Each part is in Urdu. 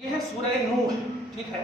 یہ ہے سورہ نوح، ٹھیک ہے،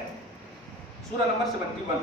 سورہ نمبر 71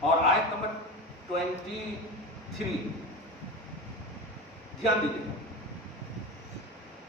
اور آیت نمبر 23، دھیان دیجیے گا۔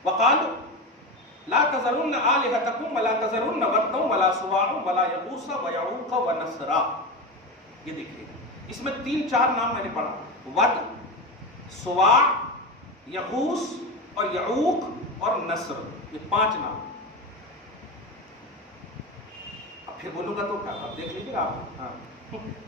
وقالوا لا تذرن آلہتکم ولا تذرن ودا ولا سواعا ولا یغوث ویعوق ونسرا۔ یہ دیکھیے اس میں 3-4 نام میں نے پڑھا، ود، سواع، یغوث اور یعوق اور نصر، یہ 5 نام۔ اب پھر بولوں گا تو کیا، اب دیکھ لیجیے گا آپ، ہاں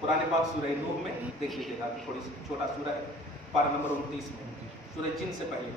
قرآن پاک سورہ نوح میں دیکھ لیجیے گا، تھوڑی سی چھوٹا سورہ ہے، پارہ نمبر 29 میں، سورہ جن سے پہلے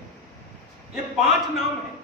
یہ 5 نام ہیں۔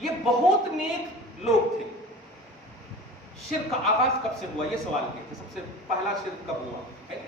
یہ بہت نیک لوگ تھے۔ شرک کا آغاز کب سے ہوا، یہ سوال ہے کہ سب سے پہلا شرک کب ہوا ہے؟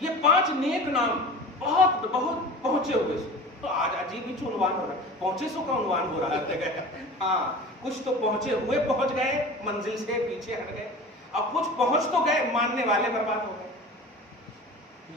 یہ 5 نیک نام بہت بہت پہنچے ہوئے سے، تو آج عجیب ہی عنوان ہو رہا ہے، پہنچے سو کا عنوان ہو رہا ہے۔ ہاں کچھ تو پہنچے ہوئے پہنچ گئے، منزل سے پیچھے ہٹ گئے، اب کچھ پہنچ تو گئے، ماننے والے برباد ہو گئے۔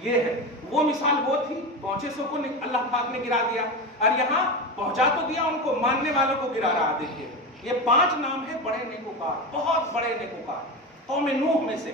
یہ ہے وہ مثال، وہ تھی پہنچے سو کو اللہ پاک نے گرا دیا، اور یہاں پہنچا تو دیا ان کو، ماننے والوں کو گرا رہا۔ دیکھیے یہ 5 نام ہے بڑے نیکوکار، بہت بڑے نیکوکار، قوم نوح میں سے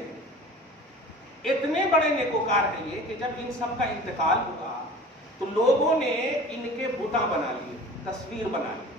اتنے بڑے نیکوکار ہیں یہ کہ جب ان سب کا انتقال ہوا تو لوگوں نے ان کے بتاں بنا لیے، تصویر بنا لی،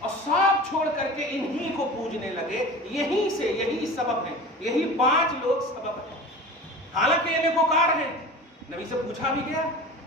اور سب چھوڑ کر کے انہی کو پوجنے لگے۔ یہی سے، یہی سبب ہے، یہی 5 لوگ سبب ہیں۔ حالانکہ یہ نیکوکار ہیں، نبی سے پوچھا بھی گیا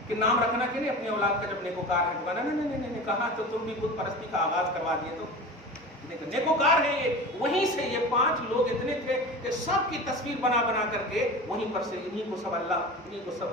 کہ نام رکھنا کہ نہیں اپنی اولاد کا جب نیکوکار ہے، تو نہیں کہا، تو تم بھی بت پرستی کا آغاز کروا دیے۔ تو نیکوکار ہیں یہ، وہیں سے یہ 5 لوگ اتنے تھے کہ سب کی تصویر بنا بنا کر کے وہیں پر سے انہی کو سب اللہ، انہی کو سب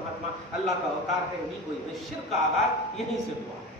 اللہ کا اوتار ہے، انہی کو شرک کا آغاز یہیں سے ہوا ہے۔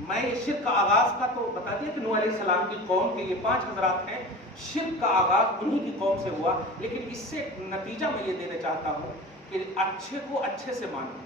میں یہ شرک کا آغاز کا تو بتا دیا کہ نوح علیہ السلام کی قوم کے یہ 5 حضرات ہیں، شرک کا آغاز انہی کی قوم سے ہوا۔ لیکن اس سے نتیجہ میں یہ دینا چاہتا ہوں کہ اچھے کو اچھے سے مانو،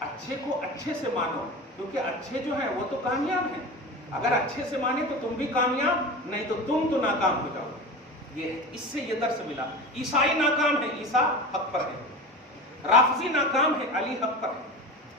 اچھے کو اچھے سے مانو، کیونکہ اچھے جو ہیں وہ تو کامیاب ہیں۔ اگر اچھے سے مانے تو تم بھی کامیاب، نہیں تو تم تو ناکام ہو جاؤ۔ یہ اس سے یہ درس ملا۔ عیسائی ناکام ہے، عیسیٰ حق پر ہے، رافضی ناکام ہے، علی حق پر ہے،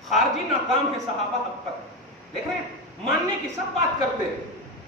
خارجی ناکام ہے، صحابہ حق پر ہے۔ دیکھ رہے ہیں ماننے کی سب بات کرتے ہیں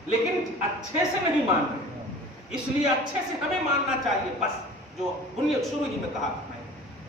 لیکن اچھے سے نہیں مان رہے، اس لیے اچھے سے ہمیں ماننا چاہیے۔ بس جو بنیاد شروع ہی میں کہا تھا میں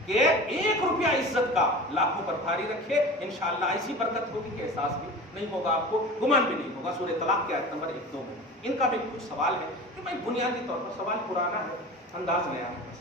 کہ 1 روپیہ عزت کا لاکھوں پر بھاری رکھے، انشاءاللہ ایسی برکت ہوگی کہ احساس بھی نہیں ہوگا، آپ کو گمان بھی نہیں ہوگا۔ سورہ طلاق کی آیت نمبر 1-2 میں ان کا بھی کچھ سوال ہے کہ بھائی بنیادی طور پر سوال پرانا ہے، انداز نیا ہے۔ بس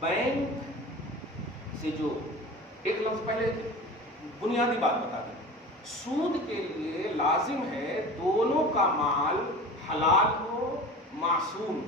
بینک سے جو ایک لفظ پہلے بنیادی بات بتا دیں، سود کے لیے لازم ہے دونوں کا مال حلال ہو، معصوم۔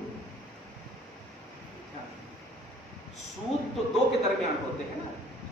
سود تو 2 کے درمیان ہوتے ہیں نا،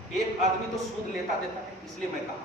ایک آدمی تو سود لیتا دیتا ہے، اس لیے میں کہا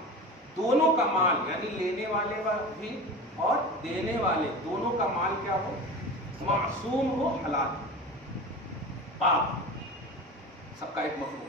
دونوں کا مال، یعنی لینے والے بھی اور دینے والے دونوں کا مال کیا ہو، معصوم ہو، حلال، پاک، سب کا ایک مفہوم۔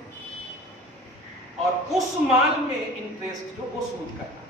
اور اس مال میں انٹرسٹ جو وہ سود کرتا ہے۔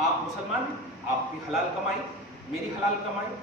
آپ مسلمان ہیں، آپ کی حلال کمائی، میری حلال کمائی،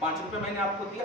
5 روپے میں نے آپ کو دیا،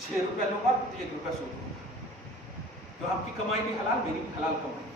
6 روپے لوں گا تو 1 روپے سود ہوگا، تو آپ کی کمائی بھی حلال، میری بھی حلال کمائی۔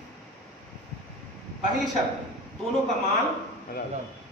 پہلی شرط دونوں کا مال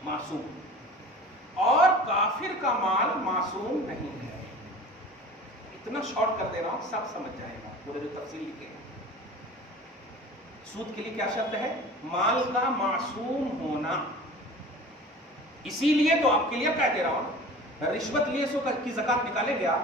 معصوم، اور کافر کا مال معصوم نہیں ہے۔ اتنا شارٹ کر دے رہا ہوں، سب سمجھ جائے گا پورے جو تفصیل لکھے گا۔ سود کے لیے کیا شرط ہے؟ مال کا معصوم ہونا۔ اسی لیے تو آپ کے لیے کہہ دے رہا ہوں، رشوت لیے سو کی زکات نکالیں گے آپ؟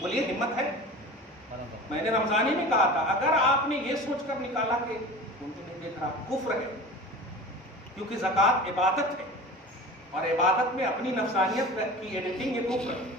بولیے ہمت ہے؟ میں نے رمضان ہی میں کہا تھا، اگر آپ نے یہ سوچ کر نکالا کہ نہیں دیکھ رہا، کفر ہے، کیونکہ زکات عبادت ہے، اور عبادت میں اپنی نفسانیت کی ایڈیٹنگ یہ کفر ہے۔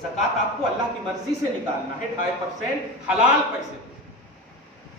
زکات آپ کو اللہ کی مرضی سے نکالنا ہے، 2.5% حلال پیسے،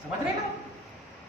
سمجھ رہے نا،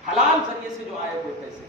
حلال ذریعے سے جو آئے ہوئے پیسے۔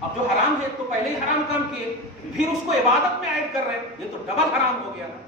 اب جو حرام ہے تو پہلے ہی حرام کام کیے، پھر اس کو عبادت میں ایڈ کر رہے ہیں، یہ تو ڈبل حرام ہو گیا نا،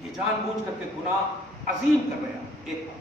یہ جان بوجھ کر کے گناہ عظیم کر رہے ہیں۔ ایک بات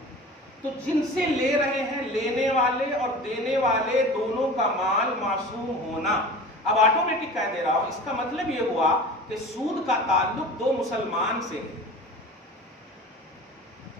تو جن سے لے رہے ہیں، لینے والے اور دینے والے دونوں کا مال معصوم ہونا۔ اب آٹومیٹک کہہ دے رہا ہوں، اس کا مطلب یہ ہوا کہ سود کا تعلق 2 مسلمان سے ہے۔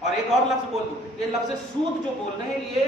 اور ایک اور لفظ بول دوں، یہ لفظ سود جو بول رہے ہیں یہ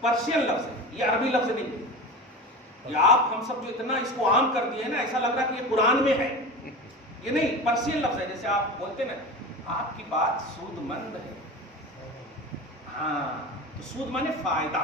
پرشین لفظ ہے، یہ عربی لفظ نہیں ہے۔ یہ آپ ہم سب جو اتنا اس کو عام کر دیے نا، ایسا لگ رہا کہ یہ قرآن میں ہے، یہ نہیں، پرسین لفظ ہے. جیسے آپ بولتے نا آپ کی بات سود مند ہے، ہاں تو سود مانے فائدہ،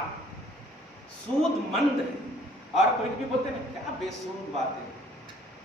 سود مند ہے. اور کوئی بھی بولتے نا کیا بے سود باتیں،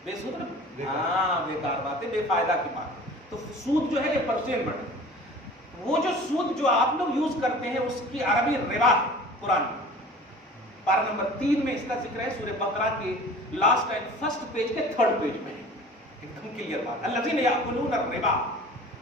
بے سود نا، ہاں بیکار باتیں، بے فائدہ کی بات. تو سود جو ہے یہ پرسین ورڈ ہے. وہ جو سود جو آپ لوگ یوز کرتے ہیں اس کی عربی ربا ہے. قرآن میں پارہ نمبر 3 میں اس کا ذکر ہے، سورہ بقرہ کے لاسٹ اینڈ فرسٹ پیج کے 3rd پیج میں، ایک دم کلیئر بات. الذین یأکلون الربا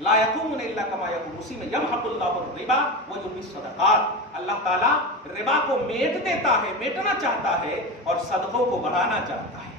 لا یقومون الا کما یقوم، اسی میں یمحق اللہ الربا ویربی الصدقات. اللہ تعالیٰ ربا کو میٹ دیتا ہے، میٹنا چاہتا ہے، اور صدقوں کو بڑھانا چاہتا ہے.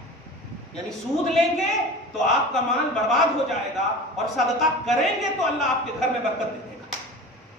یعنی سود لیں گے تو آپ کا مال برباد ہو جائے گا، اور صدقہ کریں گے تو اللہ آپ کے گھر میں برکت دے دے گا.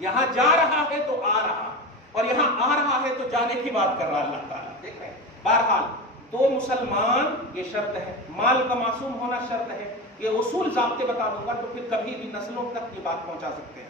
یہاں جا رہا ہے تو آ رہا، اور یہاں آ رہا ہے تو جانے کی بات کر رہا اللہ تعالیٰ. دیکھ رہے ہیں. بہرحال دو مسلمان، یہ شرط ہے، مال کا معصوم ہونا شرط ہے. یہ اصول ضابطے بتا دوں گا تو پھر کبھی بھی نسلوں تک یہ بات پہنچا سکتے ہیں.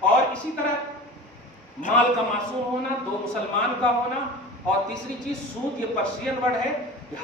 اور اسی طرح مال کا معصوم ہونا، دو مسلمان کا ہونا، اور تیسری چیز سود، یہ پرشین ورڈ ہے.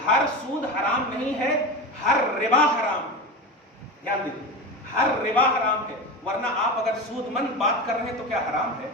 ہر سود حرام نہیں ہے، ہر ربا حرام ہے. دھیان دیجیے، ہر ربا حرام ہے. ورنہ آپ اگر سود مند بات کر رہے ہیں تو کیا حرام ہے؟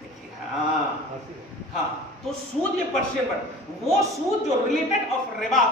دیکھیے ہاں تو سود یہ پرشین ورڈ، وہ سود جو ریلیٹڈ آف ربا،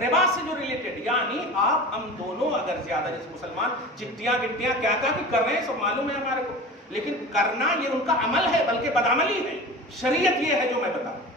ربا سے جو ریلیٹڈ، یعنی آپ ہم دونوں اگر زیادہ جیسے مسلمان چٹیاں گٹیاں کیا بھی کر رہے ہیں سب معلوم ہے ہمارے کو، لیکن کرنا یہ ان کا عمل ہے، بلکہ بدعملی ہے. شریعت یہ ہے جو میں بتا رہا ہوں.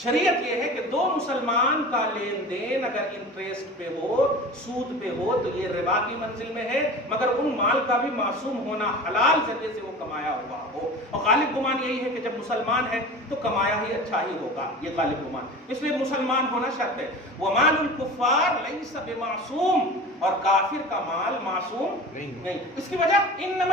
شریعت یہ ہے کہ دو مسلمان کا لین دین اگر انٹریسٹ پہ ہو، سود پہ ہو، تو یہ ربا کی منزل میں ہے، مگر ان مال کا بھی معصوم ہونا، حلال ذریعے سے وہ کمایا ہوا ہو. اور غالب گمان یہی ہے کہ جب مسلمان ہے تو کمایا ہی اچھا ہی ہوگا، یہ غالب گمان. اس لیے مسلمان ہونا شرط ہے. وَمَالُ الْكُفَّارِ لَيْسَ بِمَعْصُومٍ، اور کافر کا مال معصوم نہیں. اس کی وجہ اِنَّمَا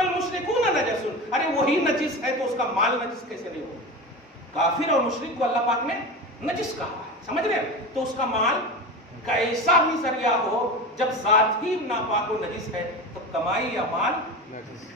الْمُشْرِكُونَ نَجَسٌ، ارے وہی نجس ہے تو اس کا مال نجس کیسے نہیں ہوگا؟ کافر اور مشرک کو اللہ پاک نے نجس کہا ہے، سمجھ رہے ہیں؟ تو اس کا مال کیسا بھی ذریعہ ہو، جب ذات ہی ناپاک و نجس ہے تو کمائی یا مال نجس.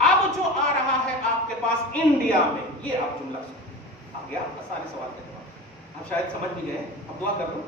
اب جو آ رہا ہے آپ کے پاس انڈیا میں، یہ آپ جملہ سنیں، آ گیا آسانی سوال کا جواب، آپ شاید سمجھ بھی گئے. اب دعا کر دوں.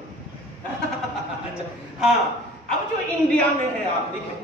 ہاں اب جو انڈیا میں ہے، آپ دیکھیں،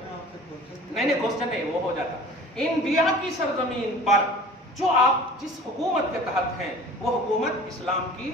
نہیں کوسچن نہیں، وہ ہو جاتا. انڈیا کی سرزمین پر جو آپ جس حکومت کے تحت ہیں، وہ حکومت اسلام کی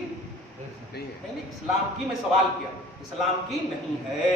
نہیں. اسلام کی میں سوال کیا، اسلام کی نہیں ہے،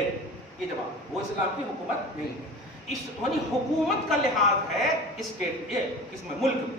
یہ جواب، وہ اسلام کی حکومت نہیں ہے. یعنی حکومت کا لحاظ ہے اسٹیٹ، یہ کس میں، ملک میں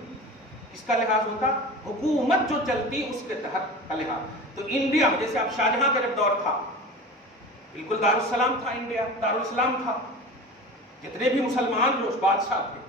اس کا لحاظ ہوتا، حکومت جو چلتی اس کے تحت کا لحاظ. تو انڈیا میں جیسے اب شاہجہاں کا جب دور تھا، بالکل دارالسلام تھا، انڈیا دارالاسلام تھا، جتنے بھی مسلمان جو بادشاہ تھے،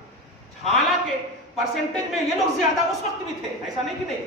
حالانکہ پرسنٹیج میں یہ لوگ زیادہ اس وقت بھی تھے، ایسا نہیں کہ نہیں،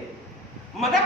مگر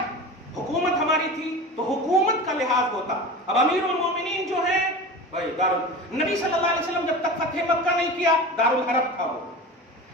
حکومت ہماری تھی تو حکومت کا لحاظ ہوتا. اب امیر المومنین جو ہیں بھائی نبی صلی اللہ علیہ وسلم جب تک فتح مکہ نہیں کیا دارالحرب تھا، وہ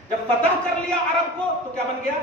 جب فتح کر لیا عرب کو تو کیا بن گیا؟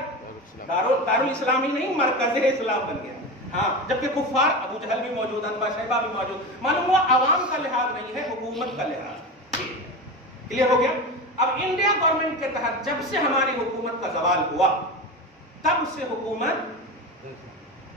دارالاسلام ہی نہیں، مرکز اسلام بن گیا. ہاں جبکہ کفار ابو جہل بھی موجود، اتباع شیبہ بھی موجود. معلوم ہوا عوام کا لحاظ نہیں ہے، حکومت کا لحاظ. کلیئر ہو گیا؟ اب انڈیا گورنمنٹ کے تحت جب سے ہماری حکومت کا زوال ہوا، تب سے حکومت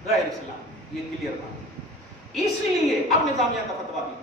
غیر اسلام، یہ کلیئر بات. اس لیے اب نظامیہ کا فتویٰ بھی،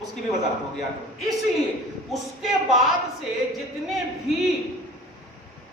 اس کی بھی وضاحت ہو گیا. اس لیے اس کے بعد سے جتنے بھی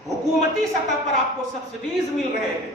حکومتی سطح پر آپ کو سبسڈیز مل رہے ہیں،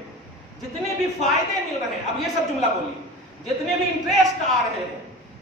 جتنے بھی فائدے مل رہے ہیں، اب یہ سب جملہ بولیے، جتنے بھی انٹریسٹ آ رہے ہیں،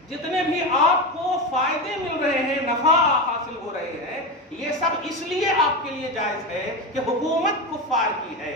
جتنے بھی آپ کو فائدے مل رہے ہیں، نفع حاصل ہو رہے ہیں، یہ سب اس لیے آپ کے لیے جائز ہے کہ حکومت کفار کی ہے.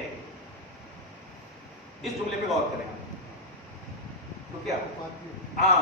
اس جملے پہ غور کریں. ہاں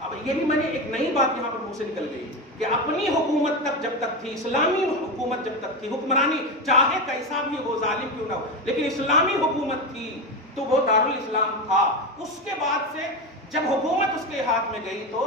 اب یہ بھی میں نے ایک نئی بات یہاں پر منہ سے نکل گئی کہ اپنی حکومت تک جب تک تھی، اسلامی حکومت جب تک تھی، حکمرانی چاہے کیسا بھی ہو، ظالم کیوں نہ ہو، لیکن اسلامی حکومت تھی تو وہ دارالاسلام تھا. اس کے بعد سے جب حکومت اس کے ہاتھ میں گئی تو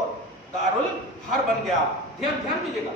دارالحرب بن گیا. دھیان دیجیے گا،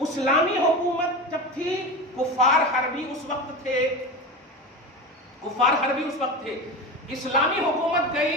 اسلامی حکومت جب تھی، کفار حربی اس وقت تھے، اسلامی حکومت گئی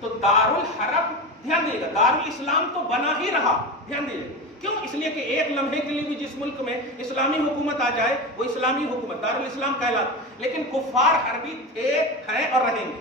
تو دارالحرب، دھیان دیجیے گا، دارالاسلام تو بنا ہی رہا. دھیان دیجیے کیوں؟ اس لیے کہ ایک لمحے کے لیے بھی جس ملک میں اسلامی حکومت آ جائے وہ اسلامی حکومت دارالاسلام کہلاتا، لیکن کفار حربی تھے، ہیں اور رہیں گے.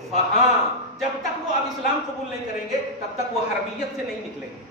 تو ہاں جب تک وہ اب اسلام قبول نہیں کریں گے تب تک وہ حربیت سے نہیں نکلیں گے.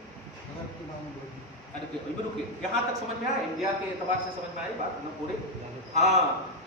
رکیے یہاں تک سمجھ میں آیا؟ انڈیا کے اعتبار سے سمجھ میں آئی بات نا پورے؟ ہاں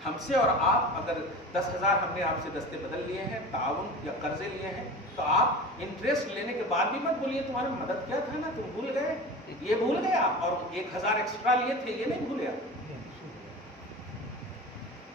ہم سے اور آپ اگر 10,000 ہم نے آپ سے دستے بدل لیے ہیں تعاون یا قرضے لیے ہیں تو آپ انٹرسٹ لینے کے بعد بھی مت بولیے تمہارا مدد کیا تھا نا تم بھول گئے. یہ بھول گئے آپ اور 1,000 ایکسٹرا لیے تھے یہ نہیں بھولے آپ.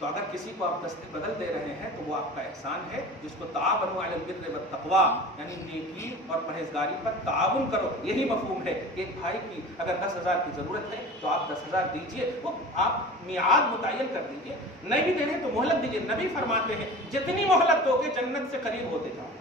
تو اگر کسی کو آپ دستے بدل دے رہے ہیں تو وہ آپ کا احسان ہے جس کو تعاونوا علی البر والتقوی یعنی نیکی اور پرہیزگاری پر تعاون کرو. یہی مفہوم ہے کہ ایک بھائی کی اگر 10,000 کی ضرورت ہے تو آپ 10,000 دیجئے. وہ آپ میعاد متعین کر دیجئے. نہیں بھی دے رہے تو مہلت دیجئے. نبی فرماتے ہیں جتنی مہلت دو گے جنت سے قریب ہوتے جاؤ گے.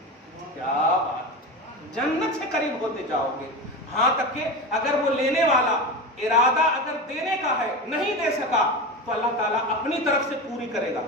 کیا بات, جنت سے قریب ہوتے جاؤ گے. ہاں تک کہ اگر وہ لینے والا ارادہ اگر دینے کا ہے نہیں دے سکا تو اللہ تعالیٰ اپنی طرف سے پوری کرے گا,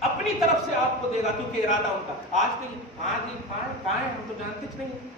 اپنی طرف سے آپ کو دے گا کیونکہ ارادہ ان کا. آج تو ہاں جی کہاں ہے ہم تو جانتے نہیں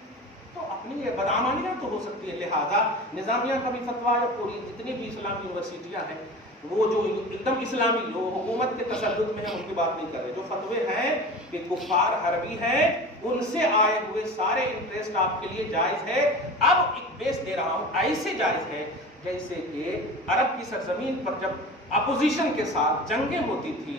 تو اپنی یہ بدامانیاں تو ہو سکتی ہے. لہٰذا نظامیہ کا بھی فتویٰ ہے, پوری جتنی بھی اسلامی یونیورسٹیاں ہیں وہ جو ایک دم اسلامی جو حکومت کے تسلط میں ہیں ان کی بات نہیں کر رہے. جو فتوے ہیں کہ کفار حربی ہیں ان سے آئے ہوئے سارے انٹرسٹ آپ کے لیے جائز ہے. اب ایک بیس دے رہا ہوں, ایسے جائز ہے جیسے کہ عرب کی سرزمین پر جب اپوزیشن کے ساتھ جنگیں ہوتی تھی,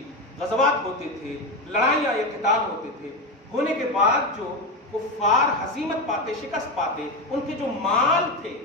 غزوات ہوتے تھے, لڑائیاں یا قتال ہوتے تھے, ہونے کے بعد جو کفار ہزیمت پاتے شکست پاتے ان کے جو مال تھے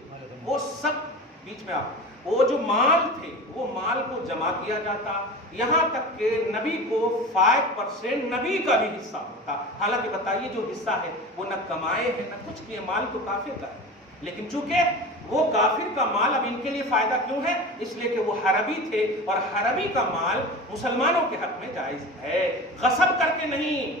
وہ سب بیچ میں آپ وہ جو مال تھے وہ مال کو جمع کیا جاتا, یہاں تک کہ نبی کو 5% نبی کا بھی حصہ ہوتا. حالانکہ بتائیے جو حصہ ہے وہ نہ کمائے ہیں نہ کچھ کیے, مال تو کافر کا ہے. لیکن چونکہ وہ کافر کا مال اب ان کے لیے فائدہ کیوں ہے؟ اس لیے کہ وہ حربی تھے اور حربی کا مال مسلمانوں کے حق میں جائز ہے. غصب کر کے نہیں,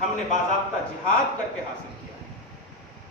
ہم نے باضابطہ جہاد کر کے حاصل کیا.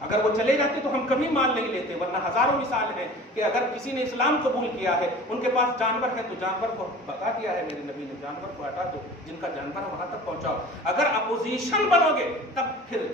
اگر وہ چلے جاتے تو ہم کبھی مال نہیں لیتے, ورنہ ہزاروں مثال ہیں کہ اگر کسی نے اسلام قبول کیا ہے ان کے پاس جانور ہے تو جانور کو بتا دیا ہے میرے نبی نے جانور کو ہٹا دو, جن کا جانور ہے وہاں تک پہنچاؤ. اگر اپوزیشن بنو گے تب پھر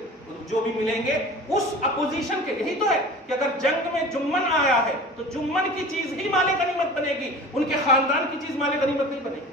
جو بھی ملیں گے اس اپوزیشن کے. یہی تو ہے کہ اگر جنگ میں جمن آیا ہے تو جمن کی چیز ہی مال غنیمت بنے گی, ان کے خاندان کی چیز مال غنیمت نہیں بنے گی.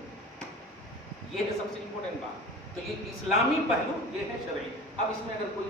یہ ہے سب سے امپورٹنٹ بات. تو یہ اسلامی پہلو یہ ہے شرعی. اب اس میں اگر کوئی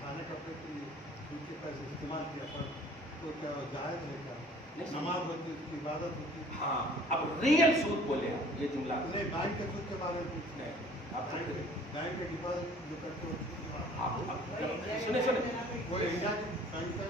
کھانے کپڑے کے لیے سود کے پیسے استعمال کیا پر تو کیا جائز ہے کیا؟ نماز ہوتی ہے, اس کی عبادت ہوتی ہے. ہاں اب ریئل سود بولے آپ یہ جملہ نہیں, بینک کے سود کے بارے میں بینک کے ڈپازٹ جو کرتے ہو سنیں وہ انڈیا کے بینک کا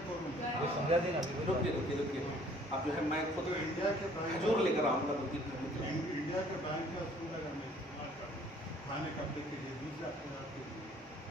رکیے اب جو ہے میں خود انڈیا کے حضور لے کر آؤں گا تو انڈیا کے بینک کا سود اگر میں استعمال کروں کھانے کپڑے کے لیے, دوسرے اخراجات کے لیے,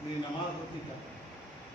میری نماز ہوتی کیا؟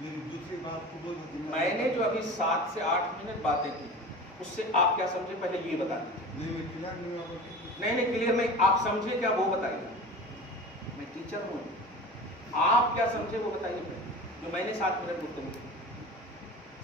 میری دوسری بات قبول ہوتی. میں نے جو ابھی 7 سے 8 منٹ باتیں کی اس سے آپ کیا سمجھے پہلے یہ بتا دیجیے. نہیں کلیئر نہیں, آپ سمجھے کیا وہ بتائیے. میں ٹیچر ہوں, آپ کیا سمجھے وہ بتائیے. جو میں نے 7 منٹ گفتگو کی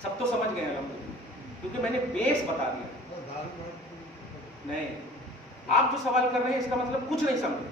سب تو سمجھ گئے الحمدللہ, کیونکہ میں نے بیس بتا دیا. نہیں, آپ جو سوال کر رہے ہیں اس کا مطلب کچھ نہیں سمجھے,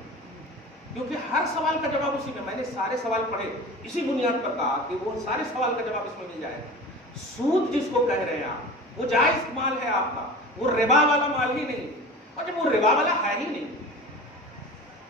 کیونکہ ہر سوال کا جواب اسی میں نے سارے سوال پڑھے اسی بنیاد پر کہا کہ وہ سارے سوال کا جواب اس میں مل جائے گا. سود جس کو کہہ رہے ہیں آپ وہ جائز مال ہے آپ کا, وہ ربا والا مال ہی نہیں. اور جب وہ ربا والا ہے ہی نہیں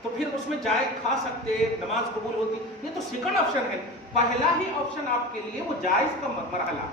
تو پھر اس میں جائز کھا سکتے, نماز قبول ہوتی. یہ تو سیکنڈ آپشن ہے. پہلا ہی آپشن آپ کے لیے وہ جائز کا مرحلہ.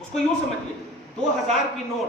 اس کو یوں سمجھیے 2000 کی نوٹ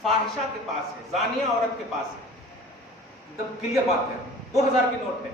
فاحشہ کے پاس ہے, زانیہ عورت کے پاس ہے, ایک دم کلیئر بات ہے. 2000 کی نوٹ ہے,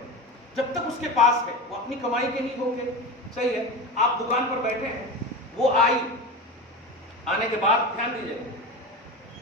جب تک اس کے پاس ہے وہ اپنی کمائی کے ہی ہوں گے. صحیح ہے. آپ دکان پر بیٹھے ہیں, وہ آئی, آنے کے بعد دھیان دیجیے,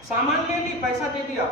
سامان لے لی, پیسہ دے دیا,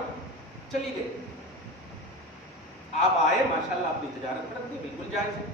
چلی گئی. آپ آئے ماشاءاللہ اپنی تجارت رکھ دی, بالکل جائز ہے.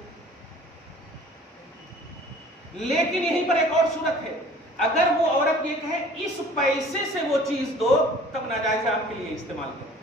لیکن یہیں پر ایک اور صورت ہے, اگر وہ عورت یہ کہے اس پیسے سے وہ چیز دو تب ناجائز ہے آپ کے لیے استعمال کریں.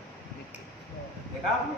دیکھا آپ نے,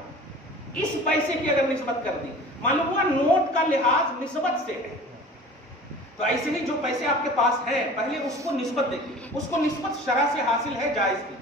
اس پیسے کی اگر نسبت کر دی, معلوم ہوا نوٹ کا لحاظ نسبت سے ہے. تو ایسے ہی جو پیسے آپ کے پاس ہیں پہلے اس کو نسبت دیکھیے, اس کو نسبت شرع سے حاصل ہے جائز کی.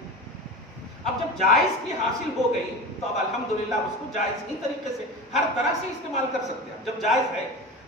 اب جب جائز کی حاصل ہو گئی تو اب الحمدللہ اس کو جائز ہی طریقے سے ہر طرح سے استعمال کر سکتے ہیں. جب جائز ہے,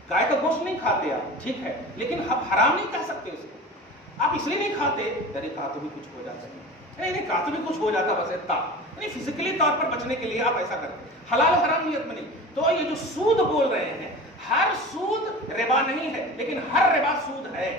گائے کا گوشت نہیں کھاتے آپ, ٹھیک ہے, لیکن اب حرام نہیں کہہ سکتے اس کو. آپ اس لیے نہیں کھاتے، ارے کہا تو بھی کچھ ہو جاتا ہے، نہیں کہا تو بھی کچھ ہو جاتا بس اتنا نہیں، فزیکلی طور پر بچنے کے لیے آپ ایسا کرتے، حلال حرام نیت میں نہیں۔ تو یہ جو سود بول رہے ہیں، ہر سود ربا نہیں ہے، لیکن ہر ربا سود ہے،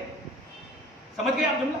سمجھ گئے آپ جملہ؟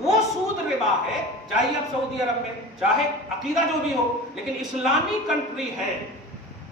وہ سود ربا ہے، چاہے اب سعودی عرب میں چاہے عقیدہ جو بھی ہو، لیکن اسلامی کنٹری ہے،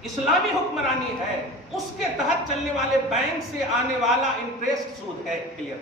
اسلامی حکمرانی ہے، اس کے تحت چلنے والے بینک سے آنے والا انٹرسٹ سود ہے، کلیئر۔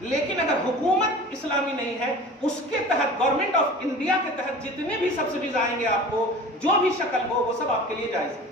لیکن اگر حکومت اسلامی نہیں ہے، اس کے تحت گورنمنٹ آف انڈیا کے تحت جتنے بھی سبسڈیز آئیں گے آپ کو، جو بھی شکل ہو، وہ سب آپ کے لیے جائز ہے۔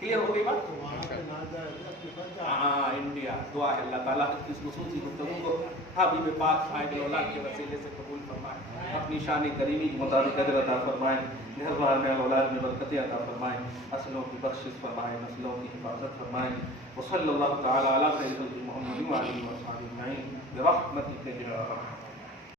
کلیئر ہو گئی بات؟ تو وہاں پہ نہ جائے گا کہ بچ جائے۔ ہاں انڈیا، دعا ہے اللہ تعالیٰ اس خصوصی گفتگو کو حبیب پاک صاحب اولاد کے وسیلے سے قبول فرمائے، اپنی شان کریمی کے مطابق اجر عطا فرمائے، گھر بار میں اولاد میں برکتیں عطا فرمائے، نسلوں کی بخشش فرمائے، نسلوں کی حفاظت فرمائے۔ وصلی اللہ تعالی علی خیر خلق محمد و آلہ و صحبہ اجمعین برحمتک یا ارحم